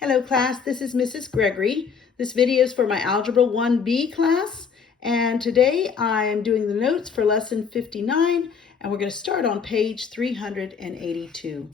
Hello class, this is Mrs. Gregory. This video is for my Algebra 1B class, and today I am doing the notes for lesson 59, and we're going to start on page 382.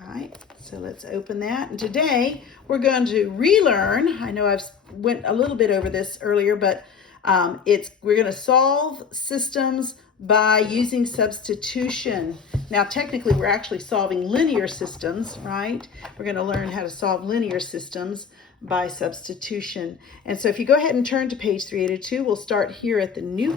All right, so let's open that, and today we're going to relearn. I know I've went a little bit over this earlier, but we're going to solve systems by using substitution. Now, technically, we're actually solving linear systems, right? We're going to learn how to solve linear systems by substitution. And so if you go ahead and turn to page 382, we'll start here at the new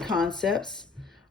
concepts,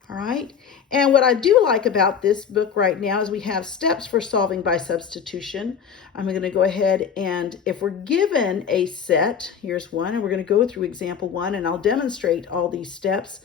all right? And what I do like about this book right now is we have steps for solving by substitution. I'm going to go ahead and if we're given a set, here's one, and we're going to go through example one, and I'll demonstrate all these steps.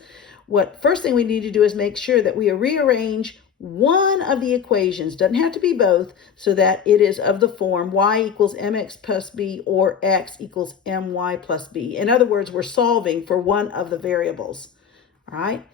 First thing we need to do is make sure that we rearrange one of the equations, doesn't have to be both, so that it is of the form y equals mx plus b or x equals my plus b. In other words, we're solving for one of the variables, all right?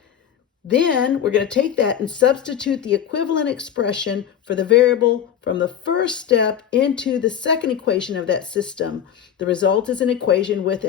Then we're going to take that and substitute the equivalent expression for the variable from the first step into the second equation of that system. The result is an equation with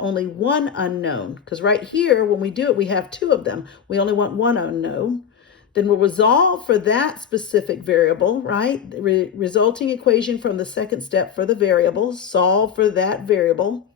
only one unknown, because right here when we do it we have two of them. We only want one unknown. Then we'll resolve for that specific variable, right? The resulting equation from the second step for the variable, solve for that variable.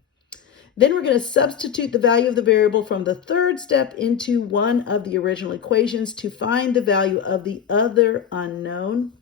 Then we're going to substitute the value of the variable from the third step into one of the original equations to find the value of the other unknown.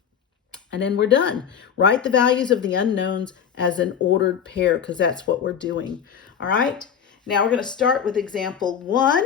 And then we're done. Write the values of the unknowns as an ordered pair, because that's what we're doing. All right. Now we're going to start with example one.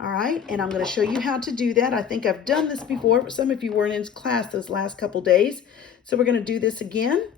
All right. And I'm going to show you how to do that. I think I've done this before, but some of you weren't in class those last couple days. So we're going to do this again.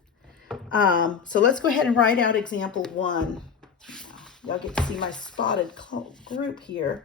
So let's go ahead and write out example one. Y'all get to see my spotted group here.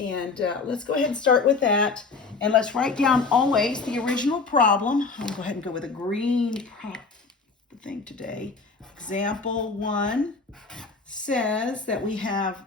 And let's go ahead and start with that. And let's write down always the original problem. I'm going to go ahead and go with a green thing today. Example one says that we have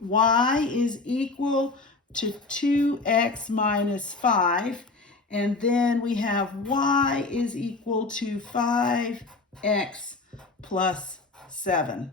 y is equal to 2x minus 5. And then we have y is equal to 5x plus 7.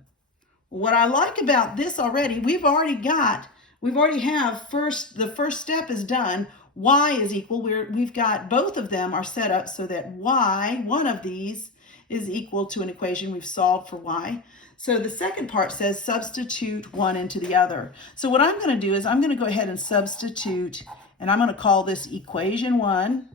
What I like about this already, we already have the first step is done. Y is equal. We've got both of them are set up so that y, one of these, is equal to an equation we've solved for y. So the second part says substitute one into the other. So what I'm going to do is I'm going to go ahead and substitute, and I'm going to call this equation 1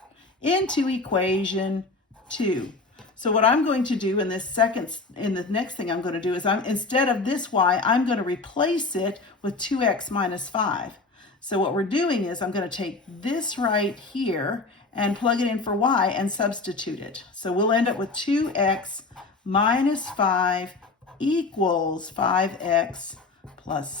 into equation 2. So what I'm going to do in the next thing I'm going to do is instead of this y, I'm going to replace it with 2x minus 5. So what we're doing is I'm going to take this right here and plug it in for y and substitute it. So we'll end up with 2x minus 5 equals 5x plus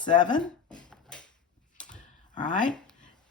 7. All right.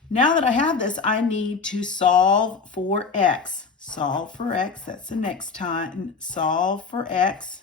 Now that I have this, I need to solve for x. Solve for x, that's the next time. Solve for x.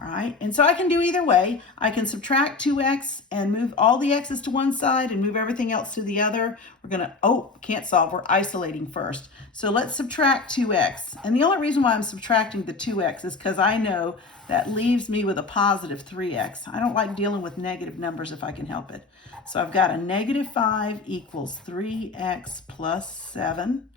All right, and so I can do either way. I can subtract 2x and move all the x's to one side and move everything else to the other. We're gonna, can't solve, we're isolating first. So let's subtract 2x. And the only reason why I'm subtracting the 2x is because I know that leaves me with a positive 3x. I don't like dealing with negative numbers if I can help it. So I've got a negative 5 equals 3x plus 7.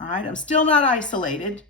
All right, I'm still not isolated.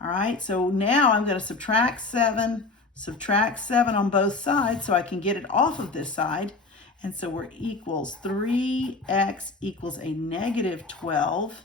All right, so now I'm going to subtract 7 on both sides so I can get it off of this side. And so we're equals 3x equals a negative 12.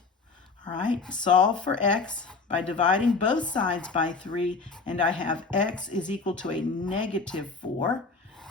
All right, solve for x by dividing both sides by 3, and I have x is equal to a negative 4.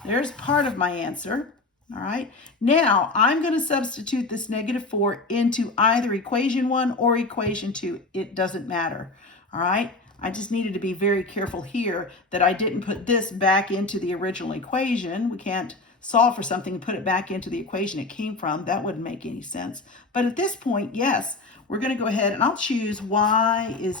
There's part of my answer. All right, now I'm going to substitute this negative 4 into either equation 1 or equation 2. It doesn't matter. All right, I just needed to be very careful here that I didn't put this back into the original equation. We can't solve for something and put it back into the equation it came from. That wouldn't make any sense. But at this point, yes, we're going to go ahead and I'll choose y is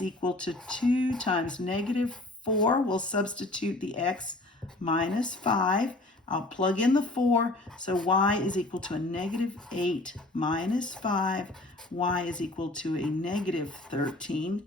equal to 2 times negative 4. We'll substitute the x minus 5. I'll plug in the 4, so y is equal to a negative 8 minus 5. Y is equal to a negative 13.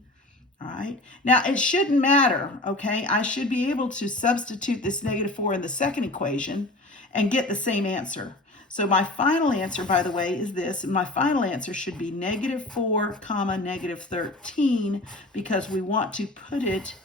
All right, now it shouldn't matter, okay? I should be able to substitute this -4 in the second equation and get the same answer. So my final answer, by the way, is this. And my final answer should be -4, -13, because we want to put it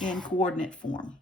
in coordinate form.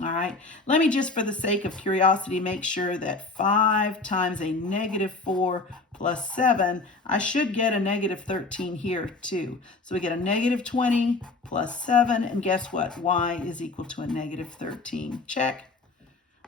All right, let me just, for the sake of curiosity, make sure that 5 times a -4 plus 7, I should get a -13 here too. So we get a -20 plus 7, and guess what? Y is equal to a -13. Check.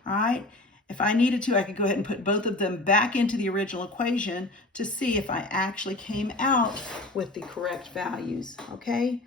All right, if I needed to, I could go ahead and put both of them back into the original equation to see if I actually came out with the correct values, okay?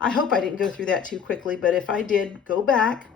I hope I didn't go through that too quickly, but if I did, go back.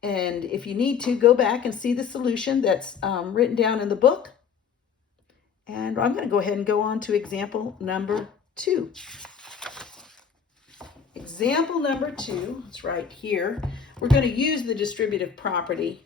And if you need to, go back and see the solution that's written down in the book. And I'm going to go ahead and go on to example number 2. Example number 2, it's right here. We're going to use the distributive property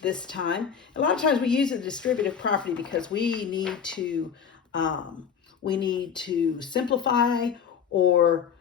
this time. A lot of times we use the distributive property because we need to simplify, or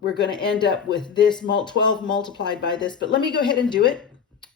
we're going to end up with this 12 multiplied by this, but let me go ahead and do it.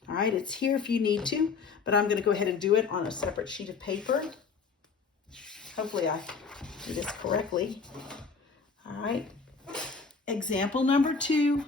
All right, it's here if you need to, but I'm going to go ahead and do it on a separate sheet of paper. Hopefully I do this correctly. All right, example number 2,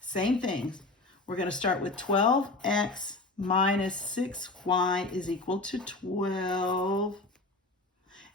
same things. We're going to start with 12x minus 6y is equal to 12.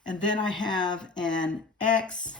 And then I have an x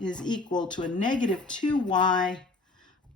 is equal to a -2y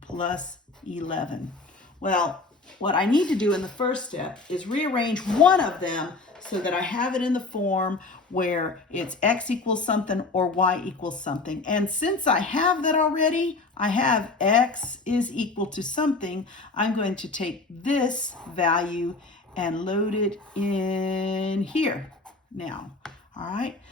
plus 11. Well, what I need to do in the first step is rearrange one of them so that I have it in the form where it's x equals something or y equals something. And since I have that already, I have x is equal to something, I'm going to take this value and load it in here now. All right,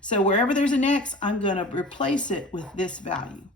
so wherever there's an x, I'm going to replace it with this value.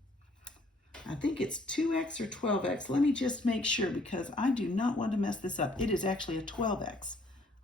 I think it's 2x or 12x. Let me just make sure, because I do not want to mess this up. It is actually a 12x.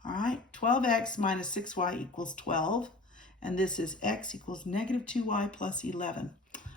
All right, 12x minus 6y equals 12. And this is x equals -2y plus 11.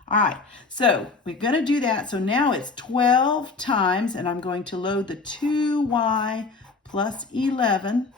All right, so we're going to do that. So now it's 12 times, and I'm going to load the 2y plus 11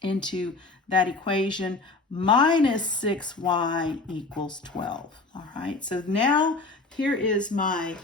into that equation, minus 6y equals 12. All right, so now here is my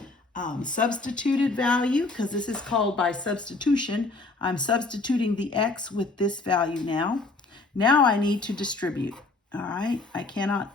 substituted value, because this is called by substitution. I'm substituting the x with this value now. Now I need to distribute. All right, I can't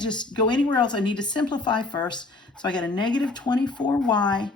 just go anywhere else. I need to simplify first. So I got a -24y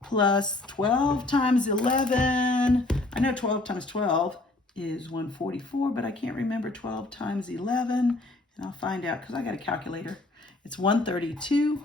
plus 12 times 11. I know 12 times 12 is 144, but I can't remember 12 times 11. And I'll find out because I got a calculator. It's 132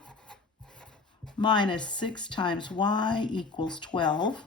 minus 6 times y equals 12.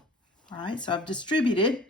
All right, so I've distributed.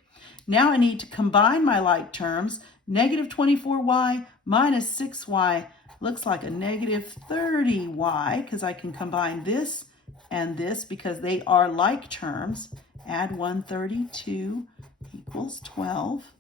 Now I need to combine my like terms. -24y minus 6y looks like a -30y, because I can combine this and this because they are like terms. Add 132 equals 12.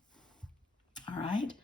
All right.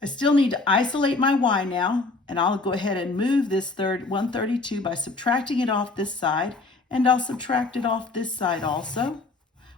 I still need to isolate my y now, and I'll go ahead and move this 132 by subtracting it off this side, and I'll subtract it off this side also.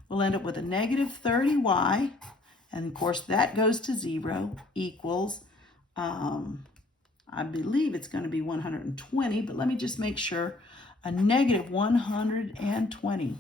We'll end up with a -30y, and of course that goes to 0, equals, I believe it's going to be 120, but let me just make sure, a -120.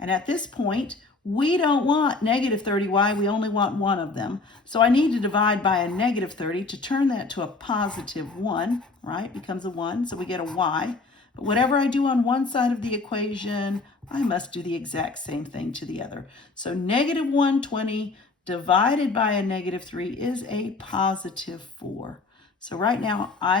And at this point, we don't want -30y, we only want one of them. So I need to divide by a -30 to turn that to a +1, right? Becomes a 1, so we get a y. But whatever I do on one side of the equation, I must do the exact same thing to the other. So -120 divided by a -3 is a +4. So right now I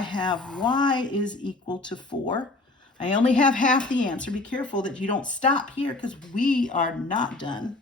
have y is equal to 4. I only have half the answer. Be careful that you don't stop here, because we are not done.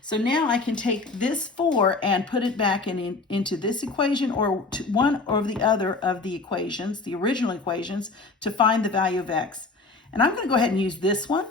So now I can take this 4 and put it back into this equation, or to one or the other of the equations, the original equations, to find the value of x. And I'm going to go ahead and use this one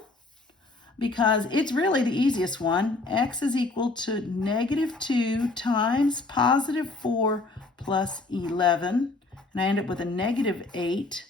because it's really the easiest one. X is equal to -2 times +4 plus 11. and I end up with a negative 8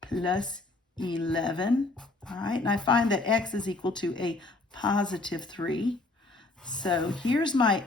plus 11. All right, and I find that x is equal to a positive 3. So here's my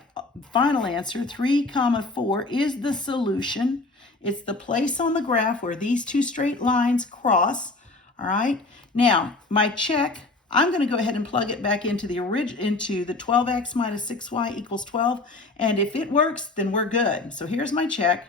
final answer. 3, 4 is the solution. It's the place on the graph where these two straight lines cross. All right, now my check, I'm going to go ahead and plug it back into the 12x minus 6y equals 12. And if it works, then we're good. So here's my check.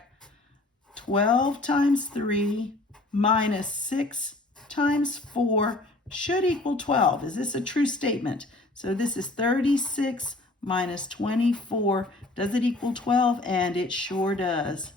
12 times 3 minus 6 times 4 should equal 12. Is this a true statement? So this is 36 minus 24. Does it equal 12? And it sure does.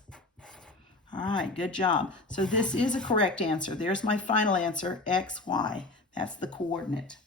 All right, good job. So this is a correct answer. There's my final answer, x, y. That's the coordinate.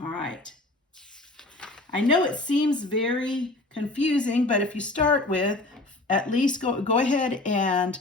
All right. I know it seems very confusing, but if you start with, at least go ahead and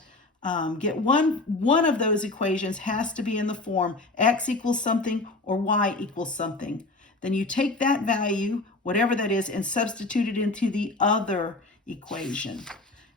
get one of those equations has to be in the form x equals something or y equals something. Then you take that value, whatever that is, and substitute it into the other equation.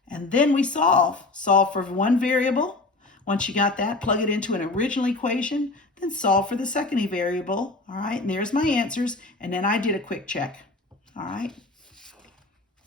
And then we solve for one variable. Once you got that, plug it into an original equation, then solve for the second variable. All right, and there's my answers. And then I did a quick check. All right,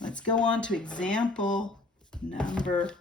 let's go on to example number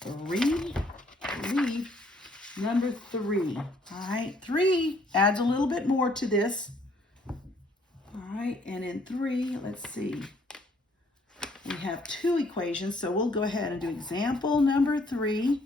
3. Number 3. All right, 3 adds a little bit more to this. All right, and in 3, let's see. We have two equations, so we'll go ahead and do example number 3.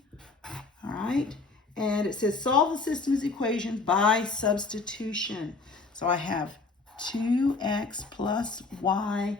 All right, and it says solve the system's equation by substitution. So I have 2x plus y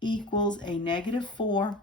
equals a negative 4.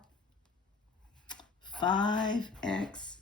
5x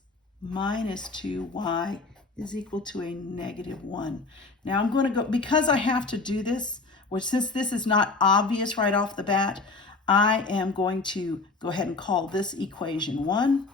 minus 2y is equal to a negative 1. Now I'm going to go, because I have to do this, which since this is not obvious right off the bat, I am going to go ahead and call this equation 1,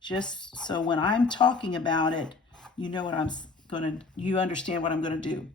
just so when I'm talking about it, you know what you understand what I'm going to do.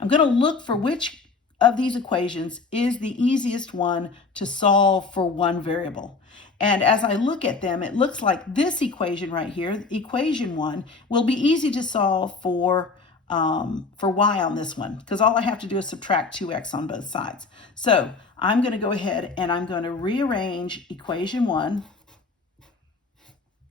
I'm going to look for which of these equations is the easiest one to solve for one variable. And as I look at them, it looks like this equation right here, equation 1, will be easy to solve for y on this one, because all I have to do is subtract 2x on both sides. So I'm going to go ahead and I'm going to rearrange equation 1.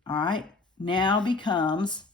All right, now becomes,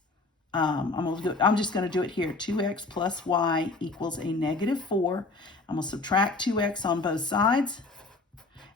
I'm just going to do it here. 2x plus y equals a negative 4. I'm going to subtract 2x on both sides.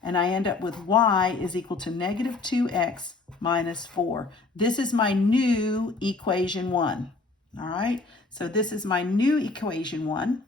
And I end up with y is equal to negative 2x minus 4. This is my new equation 1. All right, so this is my new equation 1.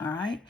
All right,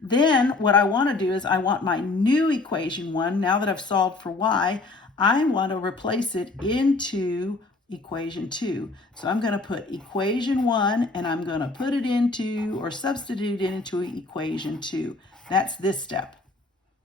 then what I want to do is I want my new equation 1, now that I've solved for y, I want to replace it into equation 2. So I'm going to put equation 1 and I'm going to put it into, or substitute it into equation 2. That's this step.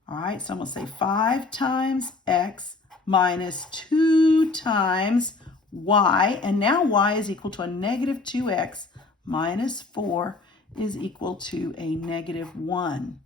All right, so I'm going to say 5 times x minus 2 times y, and now y is equal to a negative 2x minus 4 is equal to a negative 1.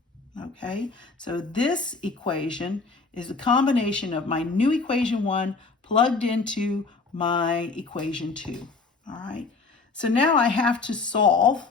Okay, so this equation is a combination of my new equation 1 plugged into my equation 2. All right, so now I have to solve.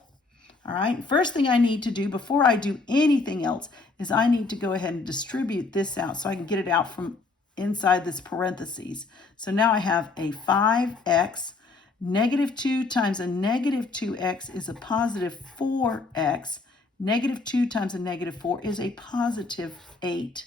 All right, first thing I need to do before I do anything else is I need to go ahead and distribute this out so I can get it out from inside this parentheses. So now I have a 5x, negative 2 times a negative 2x is a positive 4x, negative 2 times a negative 4 is a positive 8.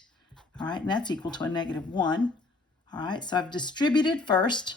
All right, and that's equal to a negative 1. All right, so I've distributed first.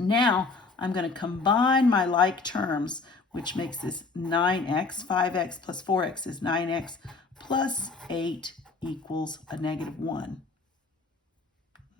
Now I'm going to combine my like terms, which makes this 9x. 5x plus 4x is 9x plus 8 equals a negative 1.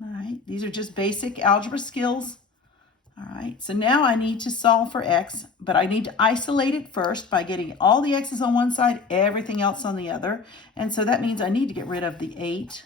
All right, these are just basic algebra skills. All right, so now I need to solve for x, but I need to isolate it first by getting all the x's on one side, everything else on the other. And so that means I need to get rid of the 8.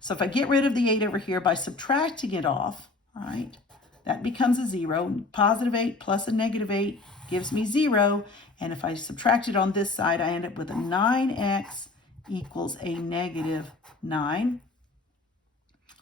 So if I get rid of the 8 over here by subtracting it off, all right, that becomes a 0. Positive 8 plus a negative 8 gives me 0. And if I subtract it on this side, I end up with a 9x equals a negative 9.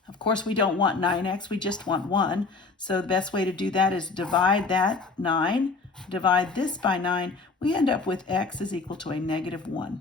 Of course, we don't want 9x, we just want 1. So the best way to do that is divide that 9, divide this by 9. We end up with x is equal to a -1.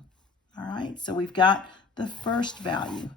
All right, so we've got the first value.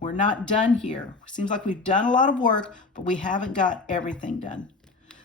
We're not done here. Seems like we've done a lot of work, but we haven't got everything done.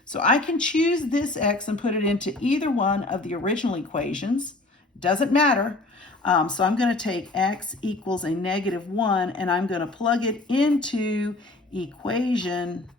So I can choose this x and put it into either one of the original equations. Doesn't matter. So I'm going to take x equals a -1 and I'm going to plug it into equation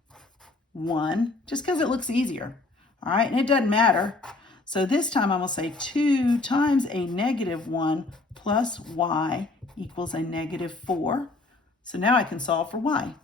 1 just because it looks easier. All right, and it doesn't matter. So this time I'm going to say 2 times a -1 plus y equals a -4. So now I can solve for y.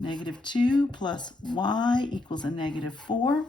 -2 plus y equals a -4.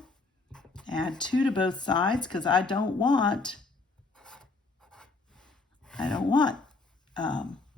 Add 2 to both sides because I don't want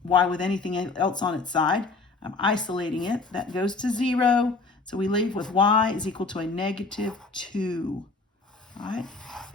y with anything else on its side. I'm isolating it. That goes to 0. So we leave with y is equal to a -2. All right.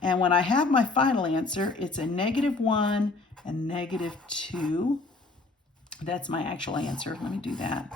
And when I have my final answer, it's a -1 and -2. That's my actual answer. Let me do that.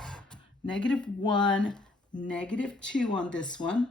-1, -2 on this one.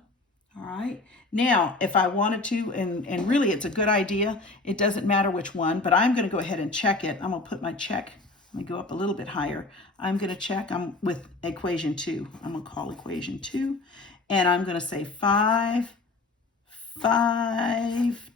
All right. Now, if I wanted to, and really it's a good idea, it doesn't matter which one, but I'm going to go ahead and check it. I'm going to put my check. Let me go up a little bit higher. I'm going to check with equation 2. I'm going to call equation 2, and I'm going to say 5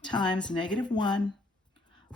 times -1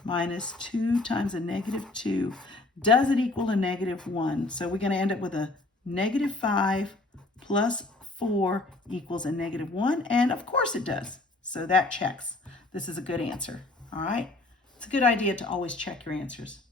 minus 2 times a -2. Does it equal a -1? So we're going to end up with a -5 plus 4 equals a -1, and of course it does. So that checks. This is a good answer. All right. It's a good idea to always check your answers.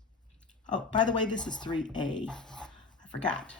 Oh, by the way, this is 3A. I forgot.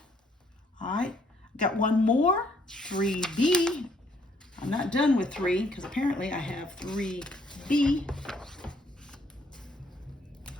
All right. Got one more, 3B. I'm not done with 3 because apparently I have 3B.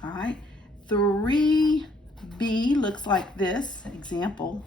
All right. 3B looks like this. Example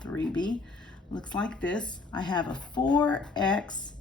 3B looks like this. I have a 4x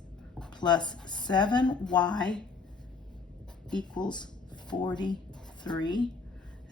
plus 7y equals 43.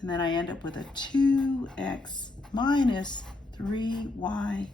And then I end up with a 2x minus 3y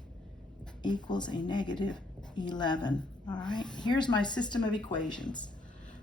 equals a -11. All right, here's my system of equations.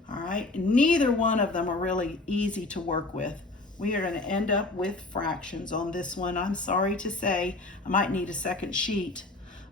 All right, neither one of them are really easy to work with. We are going to end up with fractions on this one. I'm sorry to say I might need a second sheet,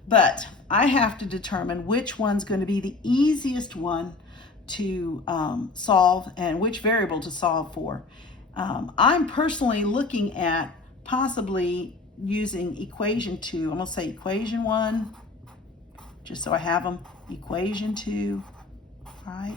but I have to determine which one's going to be the easiest one to solve and which variable to solve for. I'm personally looking at possibly using equation 2. I'm going to say equation 1, just so I have them. Equation 2, all right?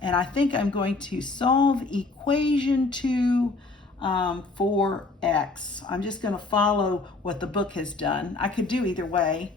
And I think I'm going to solve equation 2 for x. I'm just going to follow what the book has done. I could do either way,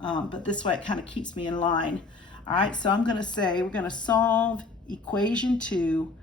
but this way it kind of keeps me in line. All right, so I'm going to say we're going to solve equation 2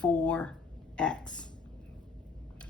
for x.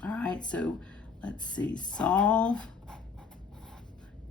All right, so let's see, solve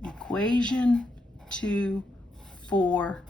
equation 2 for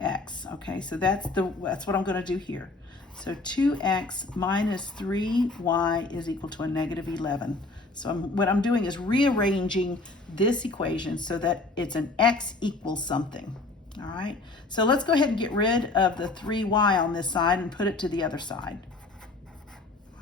x. Okay, so that's what I'm going to do here. So 2x minus 3y is equal to a -11. So what I'm doing is rearranging this equation so that it's an x equals something. All right, so let's go ahead and get rid of the 3y on this side and put it to the other side.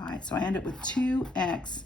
All right, so I end up with 2x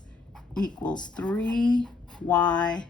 equals 3y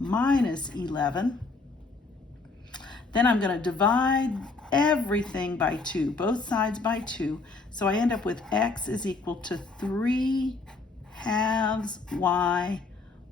minus 11. Then I'm going to divide everything by 2, both sides by 2. So I end up with x is equal to 3/2 y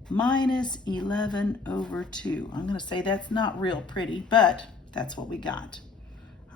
minus 11 over 2. I'm going to say that's not real pretty, but that's what we got.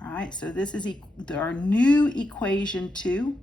All right, so this is our new equation 2.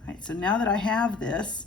All right, so now that I have this,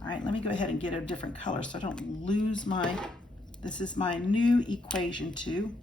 all right, let me go ahead and get a different color so I don't lose this is my new equation 2.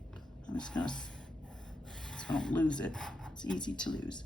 I'm just going to, so I don't lose it. It's easy to lose.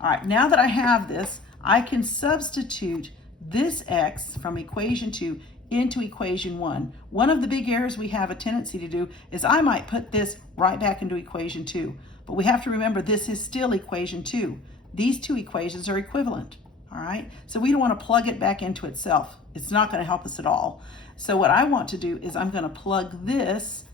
All right, now that I have this, I can substitute this x from equation 2 into equation 1. One of the big errors we have a tendency to do is I might put this right back into equation 2. But we have to remember this is still equation 2. These two equations are equivalent. all right? So we don't want to plug it back into itself. It's not going to help us at all. So what I want to do is I'm going to plug this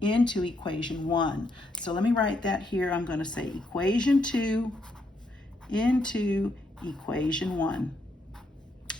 into equation 1. So let me write that here. I'm going to say equation 2 into equation 1.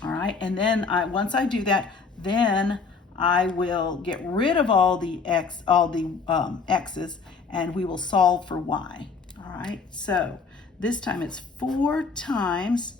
All right, and then once I do that, then I will get rid of all the x's, and we will solve for y. All right, so this time it's 4 times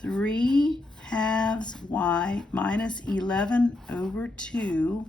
3 halves y minus 11 over 2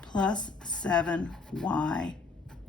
plus 7y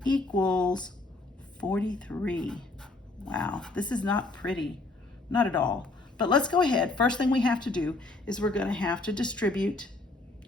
equals 43. Wow, this is not pretty, not at all. But let's go ahead. First thing we have to do is we're going to have to distribute.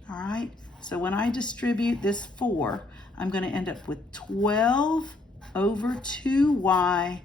All right, so when I distribute this 4, I'm going to end up with 12 over 2y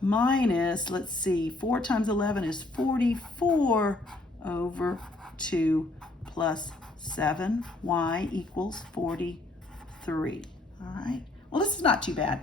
minus, let's see, 4 times 11 is 44 over 2 plus 7y equals 43. All right, well, this is not too bad.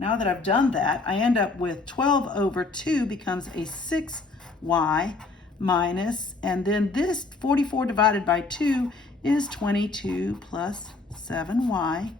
Now that I've done that, I end up with 12 over 2 becomes a 6y minus, and then this 44 divided by 2 is 22 plus 7y.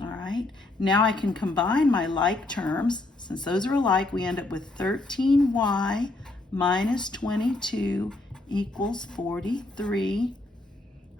All right, now I can combine my like terms. Since those are alike, we end up with 13y minus 22 equals 43.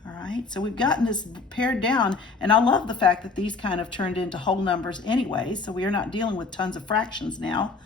All right, so we've gotten this pared down, and I love the fact that these kind of turned into whole numbers anyway, so we are not dealing with tons of fractions now.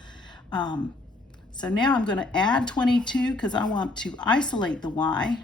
So now I'm going to add 22 because I want to isolate the y.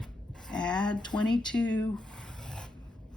Add 22.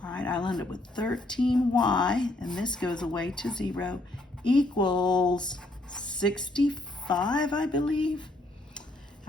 All right, I'll end up with 13y, and this goes away to 0, equals 65, I believe.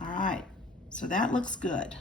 All right, so that looks good.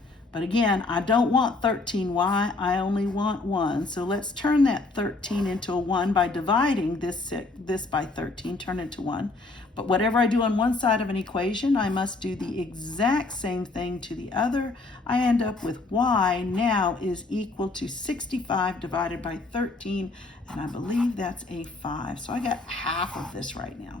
But again, I don't want 13y, I only want 1. So let's turn that 13 into a 1 by dividing this by 13, turn it into 1. But whatever I do on one side of an equation, I must do the exact same thing to the other. I end up with y now is equal to 65 divided by 13, and I believe that's a 5. So I got half of this right now.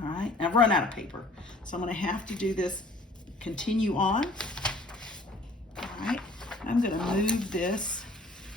All right, I've run out of paper, so I'm going to have to do this, continue on. All right, I'm going to move this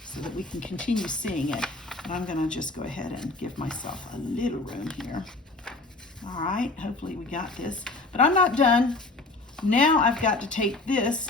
so that we can continue seeing it. And I'm going to just go ahead and give myself a little room here. All right, hopefully we got this. But I'm not done. Now I've got to take this,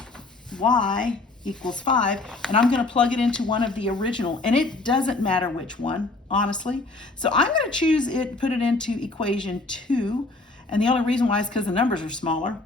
y equals 5, and I'm going to plug it into one of the original. And it doesn't matter which one, honestly. So I'm going to choose it, put it into equation 2. And the only reason why is because the numbers are smaller.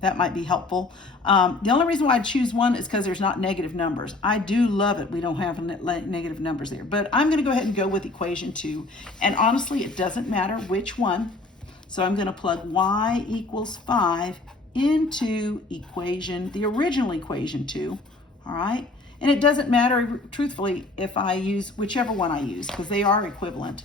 That might be helpful. The only reason why I choose 1 is because there's not negative numbers. I do love it we don't have negative numbers there. But I'm going to go ahead and go with equation 2. And honestly, it doesn't matter which one. So I'm going to plug y equals 5 into the original equation 2. All right? And it doesn't matter, truthfully, if I use whichever one I use, because they are equivalent.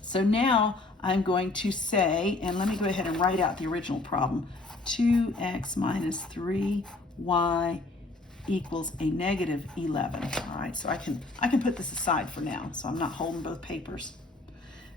So now I'm going to say, and let me go ahead and write out the original problem. 2x minus 3y equals a negative 11. All right, so I can put this aside for now, so I'm not holding both papers.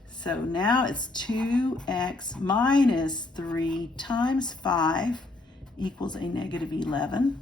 So now it's 2x minus 3 times 5 equals a negative 11.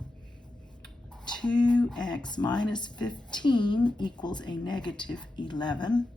2x minus 15 equals a negative 11.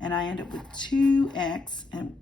And I end up with 2x, and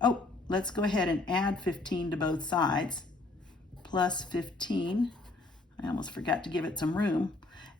oh, let's go ahead and add 15 to both sides, plus 15. I almost forgot to give it some room.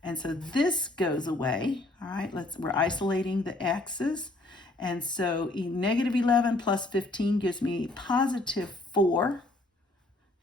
And so this goes away. All right, we're isolating the x's. And so negative 11 plus 15 gives me positive 4.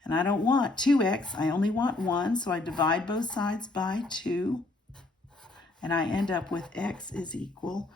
And I don't want 2x, I only want 1. So I divide both sides by 2. And I end up with x is equal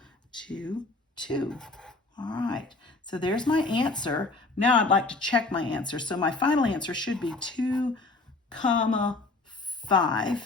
to 2. All right, so there's my answer. Now I'd like to check my answer. So my final answer should be 2, 5.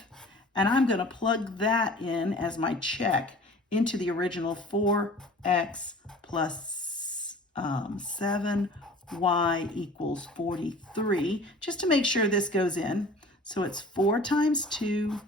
And I'm going to plug that in as my check into the original 4x plus 7y equals 43, just to make sure this goes in. So it's 4 times 2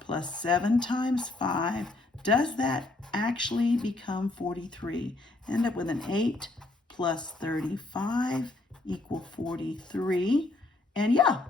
plus 7 times 5 does that actually become 43? End up with an 8 plus 35 equal 43. And yeah,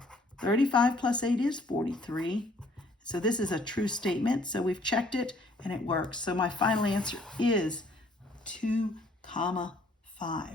35 plus 8 is 43. So this is a true statement. So we've checked it and it works. So my final answer is 2, 5. All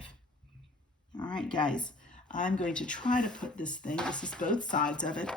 right, guys, I'm going to try to put this thing, this is both sides of it.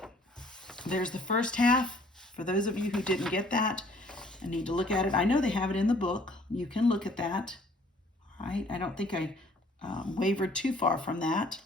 There's the first half. For those of you who didn't get that and need to look at it, I know they have it in the book. You can look at that. All right, I don't think I wavered too far from that.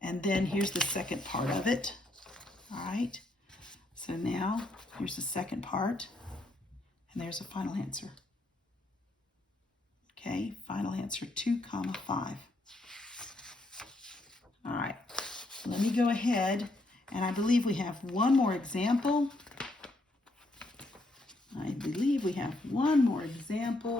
And then here's the second part of it. All right, so now here's the second part, and there's the final answer. Okay, final answer 2, 5. All right, let me go ahead, and I believe we have one more example.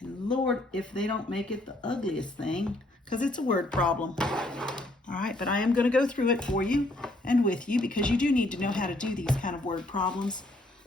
And Lord, if they don't make it the ugliest thing, because it's a word problem. All right, but I am going to go through it for you and with you, because you do need to know how to do these kind of word problems.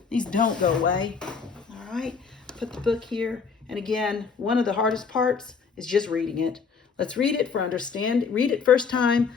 These don't go away. All right, put the book here. And again, one of the hardest parts is just reading it. Let's read it read it first time,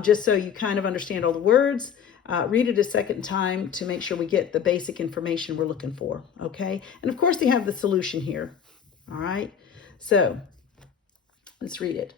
just so you kind of understand all the words. Read it a second time to make sure we get the basic information we're looking for, okay? And of course, they have the solution here, all right? So let's read it.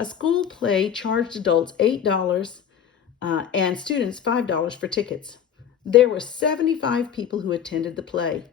A school play charged adults $8 and students $5 for tickets. There were 75 people who attended the play.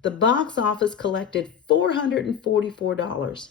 The box office collected $444.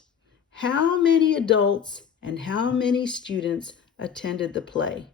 How many adults and how many students attended the play?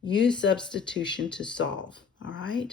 Use substitution to solve. All right,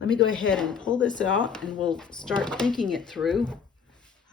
let me go ahead and pull this out and we'll start thinking it through.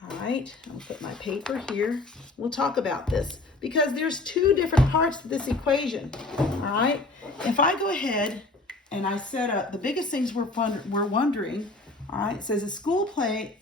All right, I'll put my paper here. We'll talk about this because there's two different parts to this equation. All right, if I go ahead and I set up the biggest things we're wondering. All right, it says a school play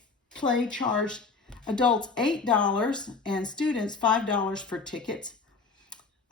charged adults $8 and students $5 for tickets.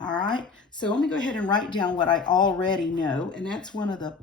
All right, so let me go ahead and write down what I already know, and that's one of the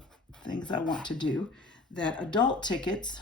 things I want to do, that adult tickets,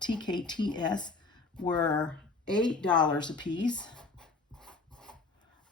TKTS, were $8 a piece.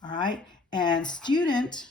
All right, and student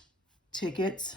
tickets,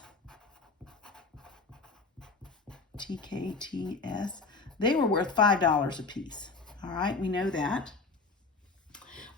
TKTS, they were worth $5 a piece. All right, we know that.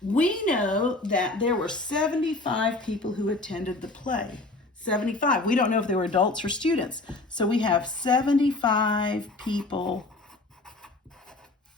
We know that there were 75 people who attended the play. 75. We don't know if they were adults or students. So we have 75 people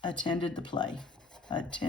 attended the play. That's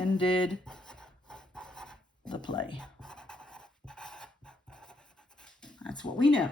what we know.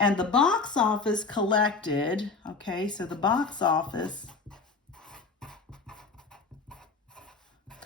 And the box office collected, okay, so the box office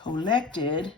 collected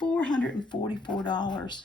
$444.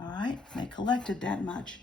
All right, they collected that much.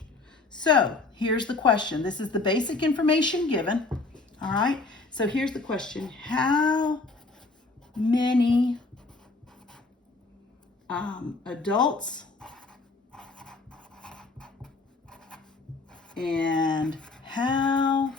So here's the question. This is the basic information given. All right, so here's the question. How many adults and how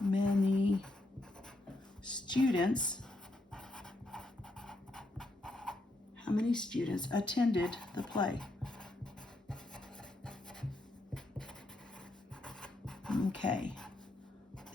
many students attended the play? Okay,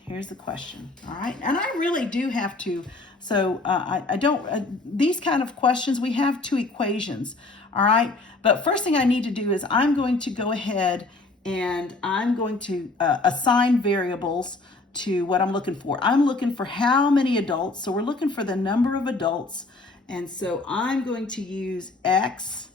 here's the question. All right, and I really do have to, so I don't, these kind of questions, we have two equations, all right? But first thing I need to do is I'm going to go ahead and I'm going to assign variables to what I'm looking for. I'm looking for how many adults, so we're looking for the number of adults, and so I'm going to use X,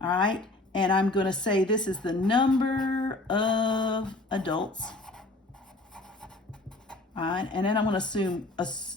all right? And I'm going to say this is the number of adults. All right, and then I'm going to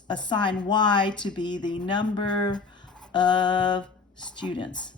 assign Y to be the number of students.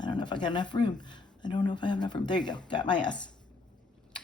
I don't know if I got enough room. I don't know if I have enough room. There you go, got my S.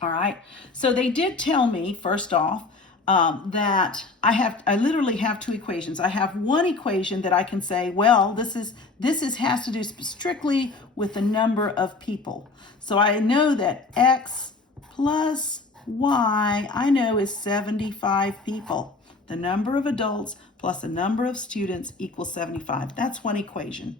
All right, so they did tell me, first off, that I literally have two equations. I have one equation that I can say, well, this has to do strictly with the number of people. So I know that x plus y, I know, is 75 people. The number of adults plus the number of students equals 75. That's one equation.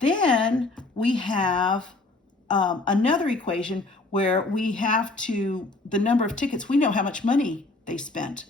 Then we have another equation where we have the number of tickets, we know how much money they spent.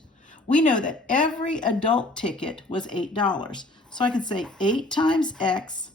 We know that every adult ticket was $8. So I can say 8 times x,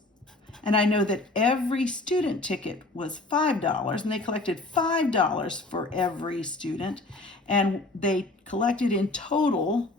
and I know that every student ticket was $5, and they collected $5 for every student, and they collected in total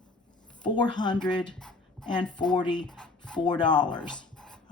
$444.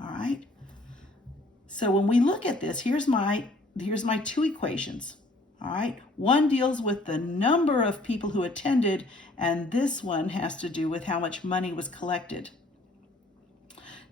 All right. So when we look at this, here's my two equations. All right, one deals with the number of people who attended, and this one has to do with how much money was collected.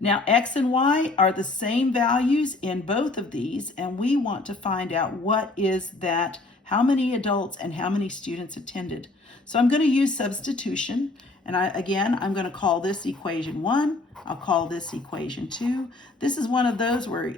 Now, x and y are the same values in both of these, and we want to find out what is that, how many adults and how many students attended. So I'm going to use substitution, and I'm going to call this equation 1. I'll call this equation 2. This is one of those where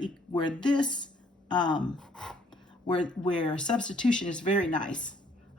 substitution is very nice.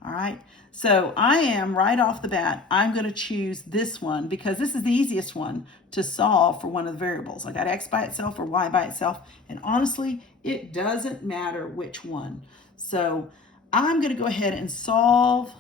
All right, so I am right off the bat, I'm going to choose this one because this is the easiest one to solve for one of the variables. I got x by itself or y by itself, and honestly, it doesn't matter which one. So I'm going to go ahead and solve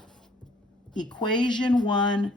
equation 1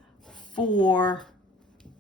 for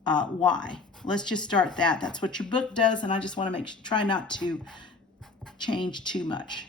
y. Let's just start that. That's what your book does, and I just want to try not to change too much.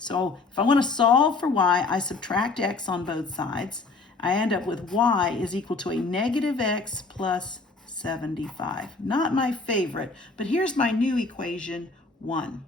So if I want to solve for y, I subtract x on both sides. I end up with y is equal to a negative x plus 75. Not my favorite, but here's my new equation 1.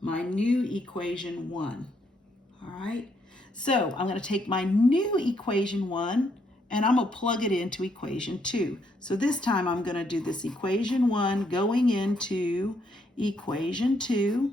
My new equation 1. All right. So I'm going to take my new equation 1 and I'm going to plug it into equation 2. So this time I'm going to do this equation 1 going into equation 2.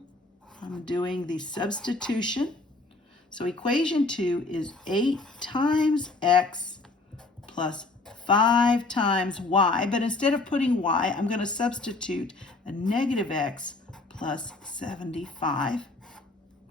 I'm doing the substitution. So equation 2 is 8 times x plus 5 times y. But instead of putting y, I'm going to substitute a negative x plus 75.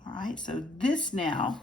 All right, so this now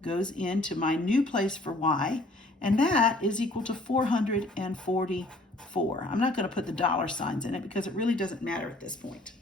goes into my new place for y, and that is equal to 444. I'm not going to put the dollar signs in it because it really doesn't matter at this point.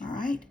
All right.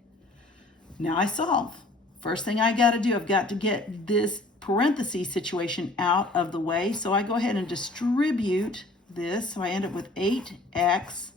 Now I solve. First thing I got to do, I've got to get this parenthesis situation out of the way. So I go ahead and distribute this. So I end up with 8x,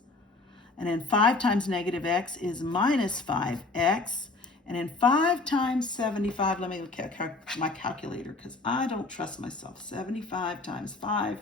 and then 5 times negative x is minus 5x, and then 5 times 75, let me look at my calculator because I don't trust myself. 75 times 5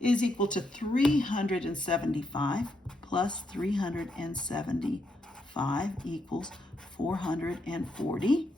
is equal to 375 plus 375 equals 440.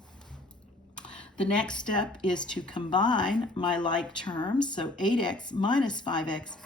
The next step is to combine my like terms. So 8x minus 5x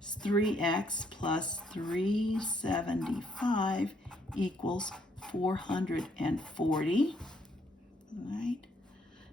is 3x plus 375 equals 440. All right.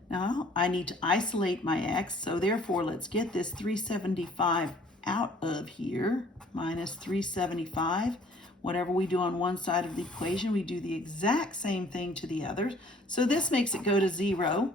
Now I need to isolate my x, so therefore let's get this 375 out of here. Minus 375. Whatever we do on one side of the equation, we do the exact same thing to the other. So this makes it go to 0.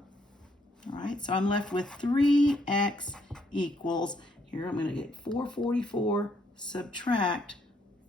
All right, so I'm left with 3x equals, here I'm going to get 444, subtract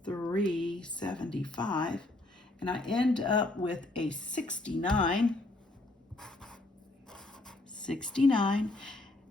375, and I end up with a 69.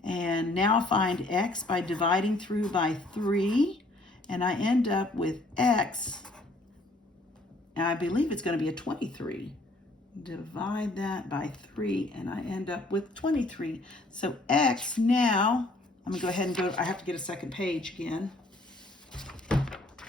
And now find x by dividing through by 3, and I end up with x, and I believe it's going to be a 23. Divide that by 3, and I end up with 23. So x now, I'm going to go ahead and I have to get a second page again.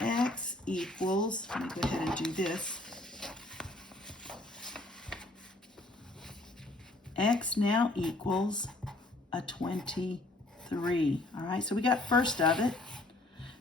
X equals, let me go ahead and do this. X now equals a 23. All right, so we got first of it.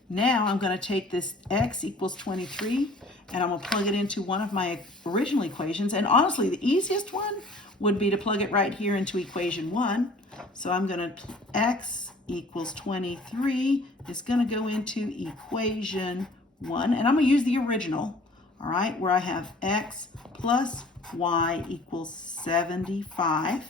Now I'm going to take this x equals 23, and I'm going to plug it into one of my original equations. And honestly, the easiest one would be to plug it right here into equation 1. So I'm going to, x equals 23 is going to go into equation 1. And I'm going to use the original, all right, where I have x plus y equals 75.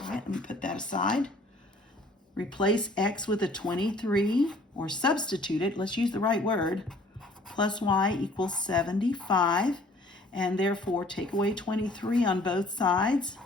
All right, let me put that aside. Replace x with a 23, or substitute it, let's use the right word, plus y equals 75, and therefore take away 23 on both sides,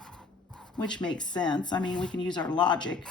which makes sense. I mean, we can use our logic.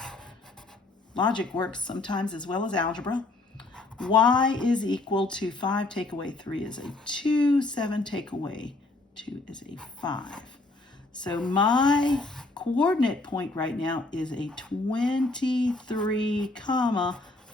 Logic works sometimes as well as algebra. Y is equal to 5 take away 3 is a 2, 7 take away 2 is a 5. So my coordinate point right now is a 23,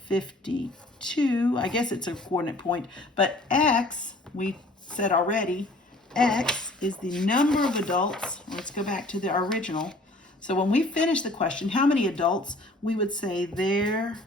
52. I guess it's a coordinate point, but x, we said already, x is the number of adults. Let's go back to the original. So when we finish the question, how many adults, we would say there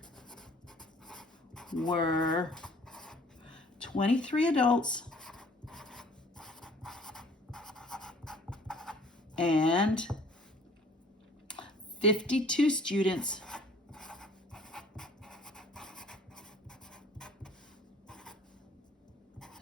were 23 adults and 52 students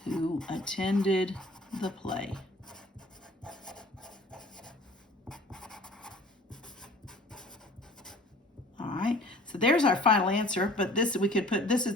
who attended the play. All right, so there's our final answer, but this we could put, this is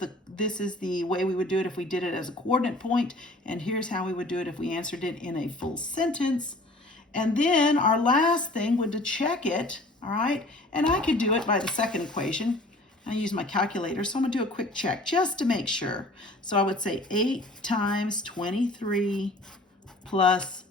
the way we would do it if we did it as a coordinate point, and here's how we would do it if we answered it in a full sentence. And then our last thing would to check it, all right? And I could do it by the second equation. I use my calculator, so I'm gonna do a quick check just to make sure. So I would say 8 times 23 plus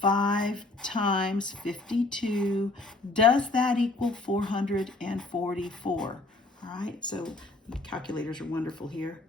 5 times 52. Does that equal 444? All right, so calculators are wonderful here.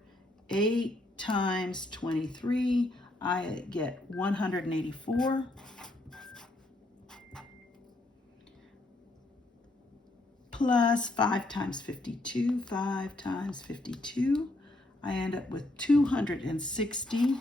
8 times 23, I get 184. Plus 5 times 52, 5 times 52, I end up with 260.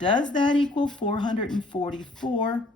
Does that equal 444?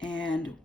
And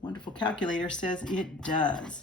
wonderful calculator says it does.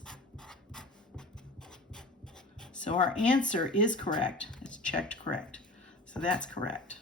So our answer is correct. It's checked correct. So that's correct.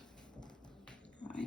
All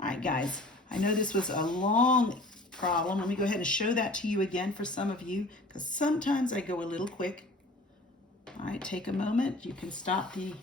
right, guys. I know this was a long problem. Let me go ahead and show that to you again for some of you, because sometimes I go a little quick. All right, take a moment. You can stop the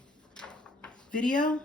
video.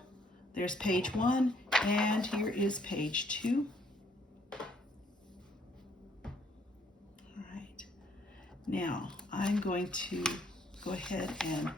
There's page 1, and here is page 2. All right. Now, I'm going to go ahead and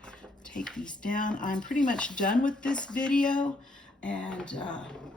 take these down. I'm pretty much done with this video and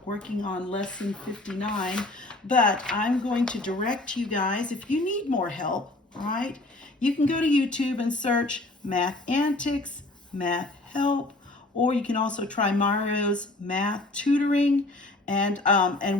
working on lesson 59, but I'm going to direct you guys, if you need more help, all right, you can go to YouTube and search Math Antics, Math Help, or you can also try Mario's Math Tutoring, and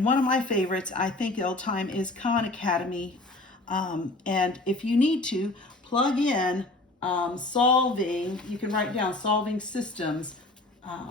one of my favorites, I think all time, is Khan Academy, and if you need to, plug in solving, you can write down solving systems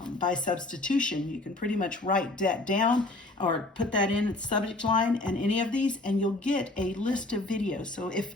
by substitution. You can pretty much write that down or put that in the subject line and any of these, and you'll get a list of videos. So if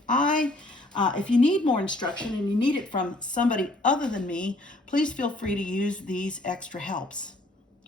you need more instruction and you need it from somebody other than me, please feel free to use these extra helps.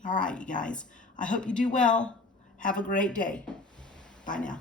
All right, you guys, I hope you do well. Have a great day. Bye now.